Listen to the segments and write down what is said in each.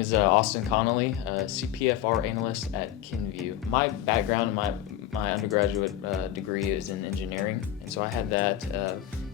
name is Austin Connolly, CPRF analyst at Kenvue. My background, my undergraduate degree is in engineering, and so I had that.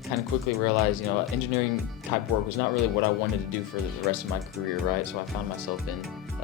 Kind of quickly realized, engineering type work was not really what I wanted to do for the rest of my career, right? So I found myself in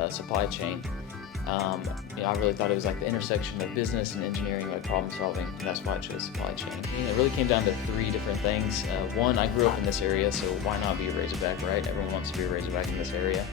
supply chain. I really thought it was like the intersection of business and engineering, like problem solving, and that's why I chose supply chain. It really came down to three different things. One, I grew up in this area, so why not be a Razorback, right? Everyone wants to be a Razorback in this area.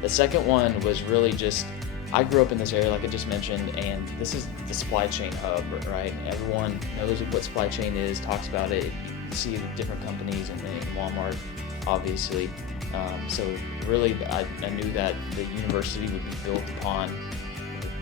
The second one was really just, I grew up in this area, like I just mentioned, and this is the supply chain hub, right? Everyone knows what supply chain is, talks about it. You see different companies in Walmart, obviously. So really, I knew that the university would be built upon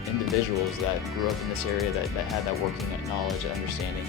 individuals that grew up in this area that had that working knowledge and understanding.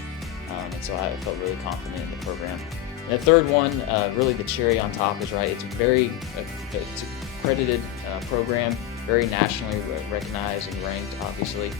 And so I felt really confident in the program. And the third one, really the cherry on top is, right, it's it's accredited program, very nationally recognized and ranked, obviously.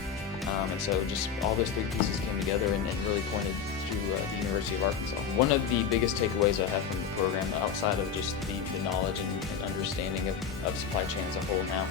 And so just all those three pieces came together and really pointed to the University of Arkansas. One of the biggest takeaways I have from the program, outside of just the knowledge and understanding of supply chain as a whole now,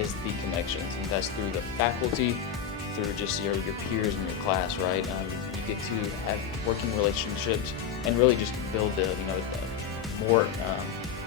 is the connections. And that's through the faculty, through just your peers in your class, right? You get to have working relationships and really just build more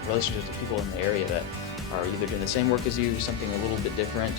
relationships with people in the area that are either doing the same work as you, something a little bit different.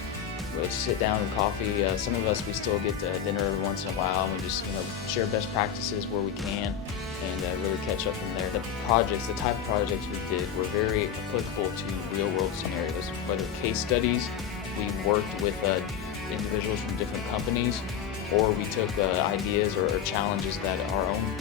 We sit down and coffee. Some of us, we still get dinner every once in a while, and we just share best practices where we can, and really catch up from there. The type of projects we did were very applicable to real world scenarios, whether case studies, we worked with individuals from different companies, or we took ideas or challenges that our own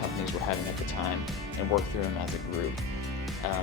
companies were having at the time and worked through them as a group.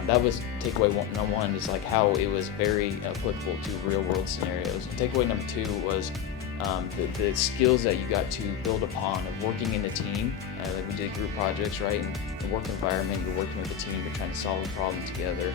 That was takeaway number one, is like how it was very applicable to real world scenarios. And takeaway number two was the skills that you got to build upon of working in a team. Like we did group projects, right? In the work environment, you're working with a team, you're trying to solve a problem together.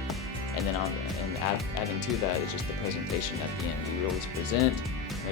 And then adding to that is just the presentation at the end. We would always present.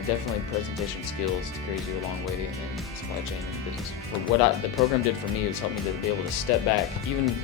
Definitely presentation skills carries you a long way in supply chain and business. For what the program did for me was help me to be able to step back, even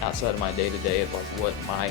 outside of my day-to-day of like what my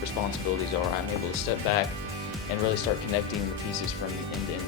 responsibilities are. I'm able to step back and really start connecting the pieces from end to end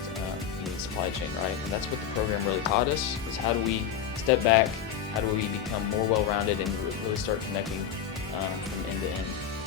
in the supply chain, right? And that's what the program really taught us, is how do we step back, how do we become more well-rounded and really start connecting from end to end.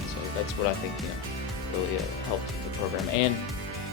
So that's what I think really helped the program. And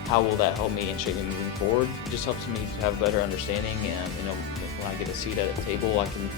how will that help me and shape me moving forward? It just helps me to have a better understanding, and when I get a seat at a table, I can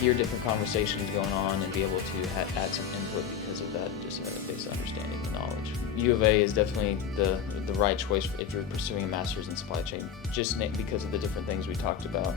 hear different conversations going on and be able to add some input because of that, just basic understanding and knowledge. U of A is definitely the right choice if you're pursuing a master's in supply chain, just because of the different things we talked about.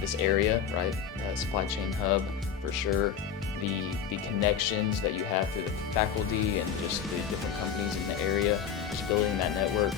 This area, right? Supply chain hub, for sure. The connections that you have through the faculty and just the different companies in the area, just building that network.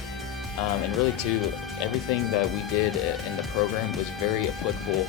And really too, everything that we did in the program was very applicable,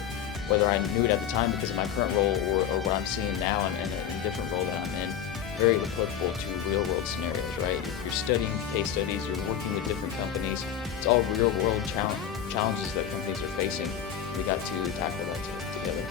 whether I knew it at the time because of my current role or what I'm seeing now in a different role that I'm in, very applicable to real world scenarios, right? If you're studying case studies, you're working with different companies, it's all real world challenges that companies are facing. We got to tackle that together.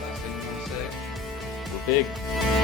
Last thing you want to say? We're big.